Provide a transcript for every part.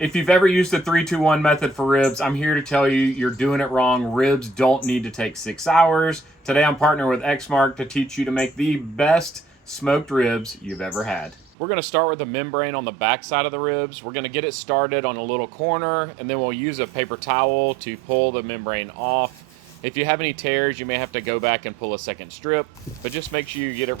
If you've ever used the 3-2-1 method for ribs, I'm here to tell you you're doing it wrong. Ribs don't need to take 6 hours. Today I'm partnering with Exmark to teach you to make the best smoked ribs you've ever had. We're going to start with the membrane on the back side of the ribs. We're going to get it started on a little corner, and then we'll use a paper towel to pull the membrane off. If you have any tears, you may have to go back and pull a second strip, but just make sure you get it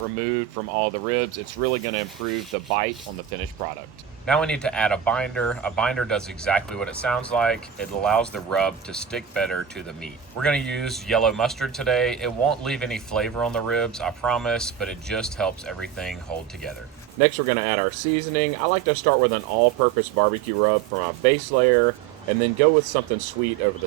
removed from all the ribs. It's really going to improve the bite on the finished product. Now we need to add a binder. A binder does exactly what it sounds like. It allows the rub to stick better to the meat. We're going to use yellow mustard today. It won't leave any flavor on the ribs, I promise, but it just helps everything hold together. Next, we're going to add our seasoning. I like to start with an all-purpose barbecue rub for my base layer, and then go with something sweet over the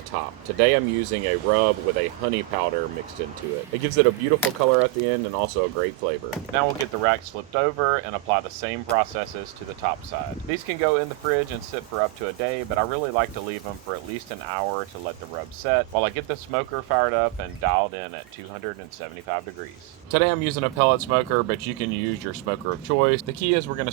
top. Today I'm using a rub with a honey powder mixed into it. It gives it a beautiful color at the end and also a great flavor. Now we'll get the racks flipped over and apply the same processes to the top side. These can go in the fridge and sit for up to a day, but I really like to leave them for at least an hour to let the rub set while I get the smoker fired up and dialed in at 275 degrees. Today I'm using a pellet smoker, but you can use your smoker of choice. The key is we're going to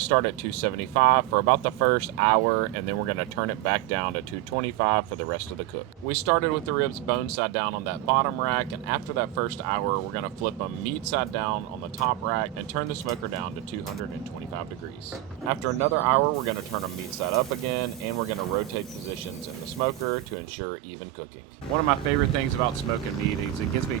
start at 275 for about the first hour, and then we're going to turn it back down to 225 for the rest of the cook. We started with the ribs bone side down on that bottom rack, and after that first hour, we're going to flip them meat side down on the top rack and turn the smoker down to 225 degrees. After another hour, we're going to turn them meat side up again, and we're going to rotate positions in the smoker to ensure even cooking. One of my favorite things about smoking meat is it gives me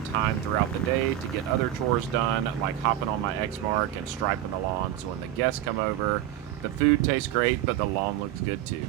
time throughout the day to get other chores done, like hopping on my Exmark and striping the lawn, so when the guests come over, the food tastes great, but the lawn looks good too.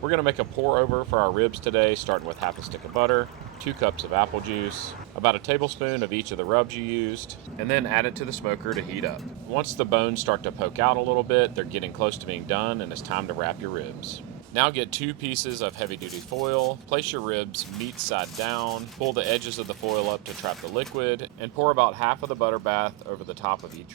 We're going to make a pour over for our ribs today, starting with half a stick of butter, 2 cups of apple juice, about a tablespoon of each of the rubs you used, and then add it to the smoker to heat up. Once the bones start to poke out a little bit, they're getting close to being done, and it's time to wrap your ribs. Now get 2 pieces of heavy-duty foil, place your ribs meat side down, pull the edges of the foil up to trap the liquid, and pour about half of the butter bath over the top of each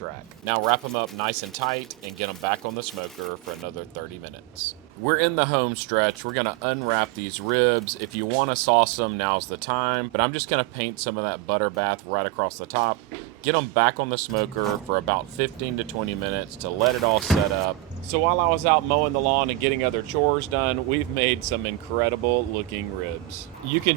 rack. Now wrap them up nice and tight and get them back on the smoker for another 30 minutes. We're in the home stretch. We're gonna unwrap these ribs. If you wanna sauce them, now's the time, but I'm just gonna paint some of that butter bath right across the top. Get them back on the smoker for about 15 to 20 minutes to let it all set up. So while I was out mowing the lawn and getting other chores done, we've made some incredible looking ribs. You can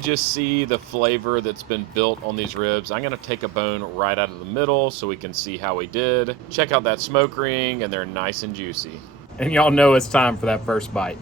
just see the flavor that's been built on these ribs. I'm gonna take a bone right out of the middle so we can see how we did. Check out that smoke ring, and they're nice and juicy. And y'all know it's time for that first bite.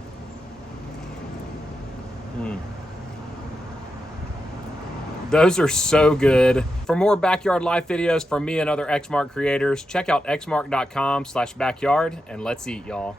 Those are so good. For more backyard life videos from me and other Exmark creators, check out exmark.com/backyard, and let's eat, y'all.